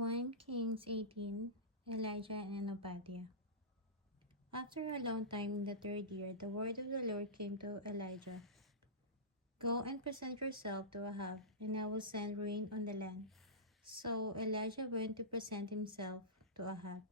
1 Kings 18, Elijah and Obadiah. After a long time in the 3rd year, the word of the Lord came to Elijah. Go and present yourself to Ahab, and I will send rain on the land. So Elijah went to present himself to Ahab.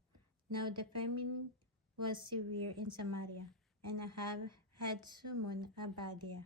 Now the famine was severe in Samaria, and Ahab had summoned Obadiah,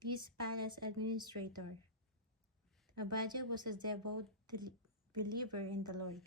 this palace administrator. Obadiah was a devout believer in the Lord.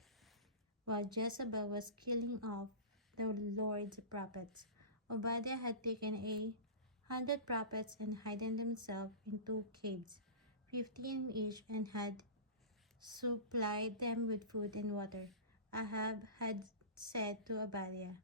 While Jezebel was killing off the Lord's prophets, Obadiah had taken 100 prophets and hidden themselves in 2 caves, 50 in each, and had supplied them with food and water. Ahab had said to Obadiah,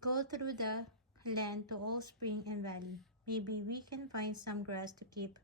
"Go through the land to all spring and valley. Maybe we can find some grass to keep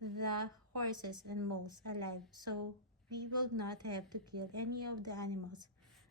the horses and mules alive, so we will not have to kill any of the animals."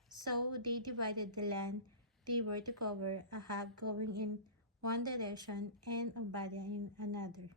So they divided the land they were to cover, Ahab going in one direction and Obadiah in another.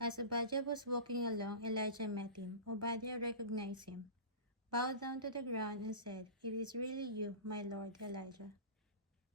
As Obadiah was walking along, Elijah met him. Obadiah recognized him, bowed down to the ground, and said, "It is really you, my lord Elijah."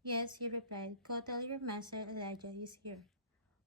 "Yes," he replied. "Go tell your master Elijah is here."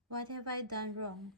"What have I done wrong?"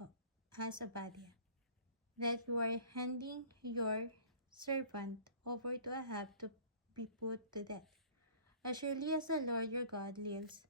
asked Obadiah, "that you are handing your servant over to Ahab to be put to death? As surely as the Lord your God lives,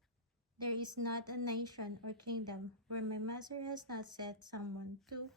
there is not a nation or kingdom where my master has not set someone to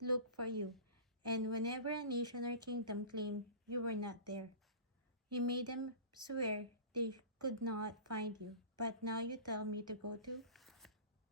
look for you. And whenever a nation or kingdom claimed you were not there, he made them swear they could not find you. But now you tell me to go to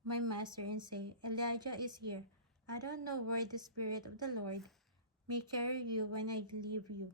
my master and say, 'Elijah is here.' I don't know where the Spirit of the Lord may carry you when I leave you.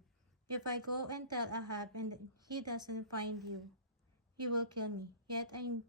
If I go and tell Ahab and he doesn't find you, he will kill me. Yet I,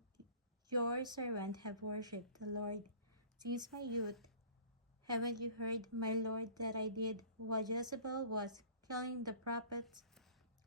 your servant, have worshipped the Lord since my youth. Haven't you heard, my lord, that I did what Jezebel was, killing the prophets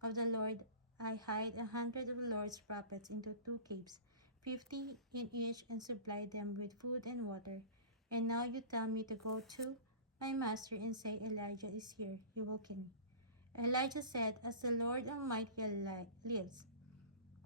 of the Lord? I hid 100 of the Lord's prophets into 2 caves, 50 in each, and supplied them with food and water. And now you tell me to go to my master and say, 'Elijah is here.' You will kill me." Elijah said, "As the Lord Almighty lives,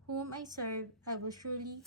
whom I serve, I will surely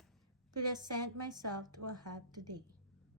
present myself to Ahab today."